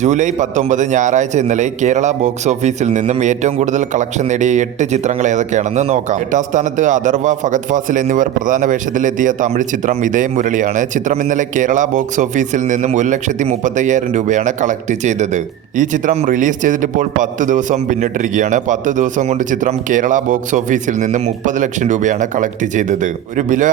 July 19 ഞായറാഴ്ച ഇന്നലെ Kerala box ഓഫീസിൽ നിന്നും ഏറ്റവും കൂടുതൽ കളക്ഷൻ നേടിയ 8 ചിത്രങ്ങൾ ഏതൊക്കെയാണെന്ന് നോക്കാം. 8ാം സ്ഥാനത്ത് അഥർവ, ഫഹദ് ഫാസിൽ എന്നിവർ പ്രധാന വേഷത്തിലെത്തിയ തമിഴ് ചിത്രം ഇതയം മുരളിയാണ്. ചിത്രം ഇന്നലെ കേരള ബോക്സ് ഓഫീസിൽ നിന്നും 1,35,000 രൂപയാണ് കളക്ട് ചെയ്തത്. ഈ ചിത്രം റിലീസ് ചെയ്തിട്ട് ഇപ്പോൾ 10 ദിവസം പിന്നിട്ടിരിക്കുകയാണ്. 10 ദിവസം കൊണ്ട് ചിത്രം കേരള ബോക്സ് ഓഫീസിൽ നിന്നും 30 ലക്ഷം രൂപയാണ് കളക്ട് ചെയ്തത്. ഒരു ബിലോ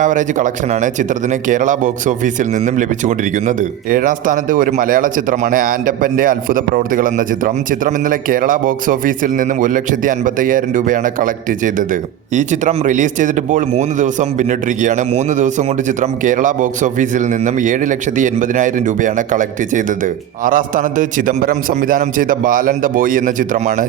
ആവറേജ് കളക്ഷനാണ് ചിത്രത്തിന് കേരള ബോക്സ് ഓഫീസിൽ നിന്നും ലഭിച്ചുകൊണ്ടിരിക്കുന്നത്. 7ാം സ്ഥാനത്ത് ഒരു മലയാള ചിത്രമാണ് ആൻഡപ്പൻ്റെ അത്ഭുത പ്രവൃത്തികൾ എന്ന ചിത്രം ഇന്നലെ കേരള ബോക്സ് ഓഫീസിൽ നിന്നും 1,50,000 രൂപയാണ് കളക്ട് ചെയ്തത്. ഈ ചിത്രം റിലീസ് ചെയ്തിട്ട് ഇപ്പോൾ 3 ദിവസം പിന്നിട്ടിരിക്കുകയാണ്. 3 ദിവസം കൊണ്ട് ചിത്രം കേരള ബോക്സ് ഓഫീസിൽ നിന്നും 7,80,000 രൂപയാണ് കളക്ട് ചെയ്തത്. 6ാം സ്ഥാനത്ത് ചിദംബരം സംവിധാനം ചെയ്ത ബാലൻ ദ ബോയ് എന്ന ചിത്രമാണ്.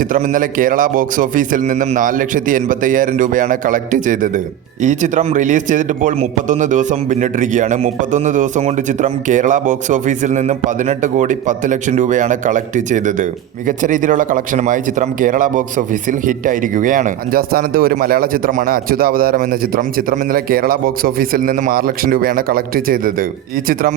ചിത്രം ഇന്നലെ കേരള ബോക്സ് ഓഫീസിൽ നിന്നും 4,80,000 രൂപയാണ് കളക്ട് ചെയ്തത്. ഈ ചിത്രം റിലീസ് ചെയ്തിട്ട് ഇപ്പോൾ 31 ദിവസം പിന്നിട്ടിരിക്കുകയാണ്. 31 ദിവസം കൊണ്ട് ചിത്രം കേരള ബോക്സ് ഓഫീസിൽ നിന്നും 18,10,00,000 രൂപയാണ് കളക്ട് ചെയ്തത്. മികച്ച രീതിയിലുള്ള കളക്ഷനുമായി ചിത്രം കേരള ബോക്സ് ഓഫീസിൽ ഹിറ്റ് ആയിരിക്കുകയാണ്. 5ാം സ്ഥാനത്ത് ഒരു മലയാള ചിത്രമാണ് അച്യുതാവതാരം എന്ന ചിത്രം ഇന്നലെ കേരള ബോക്സ് ഓഫീസിൽ നിന്നും 6 ലക്ഷം രൂപയാണ് കളക്ട് ചെയ്തത്. ഈ ചിത്രം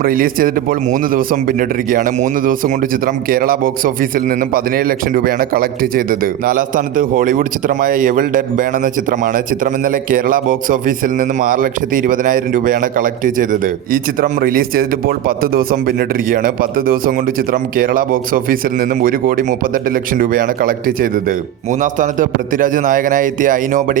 റിലീസ് ചെയ്തിട്ട് ഇപ്പോൾ 3 ദിവസം പിന്നിട്ടിരിക്കുകയാണ്. 3 ദിവസം കൊണ്ട് ചിത്രം കേരള ബോക്സ് ഓഫീസിൽ നിന്നും 17 ലക്ഷം രൂപയാണ് കളക്ട് ചെയ്തത്. 4ാം സ്ഥാനത്ത് ഹോളിവുഡ് ചിത്രമായ എവിൾ ഡെഡ് ബേൺ എന്ന ചിത്രമാണ്. ചിത്രം ഇന്നലെ കേരള ബോക്സ് ഓഫീസിൽ നിന്നും 6,20,000 രൂപയാണ് കളക്ട് ചെയ്തത്. ഈ ചിത്രം റിലീസ് ചെയ്തിട്ട് ഇപ്പോൾ 10 ദിവസം പിന്നിട്ടിരിക്കുകയാണ്. 10 ദിവസം കൊണ്ട് ചിത്രം കേരള ബോക്സ് ഓഫീസിൽ നിന്നും 1,38,00,000 രൂപയാണ് കളക്ട് ചെയ്തത്. 3ാം സ്ഥാനത്ത് പൃഥ്വിരാജ് നായകനായി എത്തിയ ഐ നോബഡി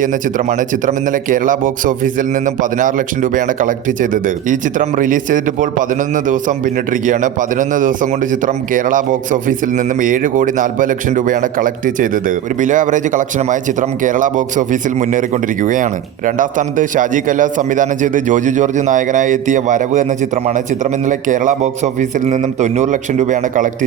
എന്ന ചിത്രമാണ്. ചിത്രം ഇന്നലെ കേരള ബോക്സ് ഓഫീസിൽ നിന്നും 16 ലക്ഷം രൂപയാണ് കളക്ട് ചെയ്തത്. ഈ ചിത്രം റിലീസ് ചെയ്തിട്ട് ഇപ്പോൾ 11 ദിവസം പിന്നിട്ടിരിക്കുകയാണ്. 11 ദിവസം കൊണ്ട് ചിത്രം കേരള ബോക്സ് ഓഫീസിൽ നിന്നും 7,40,00,000 രൂപയാണ് കളക്ട് ചെയ്തത്. ഒരു ബിലോ ആവറേജ് കളക്ഷനുമായി ചിത്രം കേരള ബോക്സ് ഓഫീസിൽ മുന്നേറിക്കൊണ്ടിരിക്കുകയാണ്. 2ാം സ്ഥാനത്ത് ഷാജി കൈലാസ് സംവിധാനം ചെയ്ത് ജോജു ജോർജ് നായകനായി എത്തിയ വരവ് എന്ന ചിത്രമാണ്. ചിത്രം ഇന്നലെ കേരള ബോക്സ് ഓഫീസിൽ നിന്നും 90 ലക്ഷം രൂപയാണ് കളക്ട്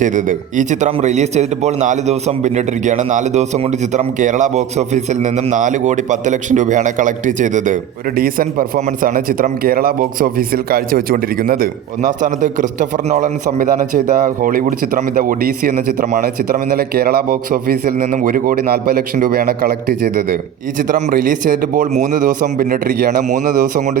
ചെയ്തത്. ഈ ചിത്രം റിലീസ് ചെയ്തിട്ട് ഇപ്പോൾ 4 ദിവസം പിന്നിട്ടിരിക്കുകയാണ്. 4 ദിവസം കൊണ്ട് ചിത്രം കേരള ബോക്സ് ഓഫീസിൽ നിന്നും 4,10,00,000 രൂപയാണ് കളക്ട് ചെയ്തത്. ഒരു ഡീസന്റ് പെർഫോമൻസ് ആണ് ചിത്രം കേരള ബോക്സ് ഓഫീസിൽ കാഴ്ചവെച്ചുകൊണ്ടിരിക്കുന്നത്. 1ാം സ്ഥാനത്ത് ക്രിസ്റ്റഫർ നോളൻ സംവിധാനം ചെയ്ത ഹോളിവുഡ് ചിത്രം ദ ഒഡീസി എന്ന ചിത്രമാണ്. ചിത്രം ഇന്നലെ കേരള ബോക്സ് ഓഫീസിൽ നിന്നും 1,40,00,000 രൂപയാണ് കളക്ട് ചെയ്തത്. ഈ ചിത്രം റിലീസ് ചെയ്തിട്ട് ഇപ്പോൾ 3 ദിവസം പിന്നിട്ടിരിക്കുകയാണ്. 3 ദിവസം കൊണ്ട്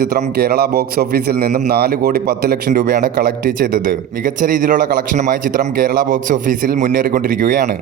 ചിത്രം കേരള ബോക്സ് ഓഫീസിൽ നിന്നും 4,10,00,000 രൂപയാണ് കളക്ട് ചെയ്തത്. മികച്ച രീതിയിലുള്ള കളക്ഷനുമായി ചിത്രം കേരള ബോക്സ് ഓഫീസിൽ മുന്നേറിക്കൊണ്ടിരിക്കുകയാണ്.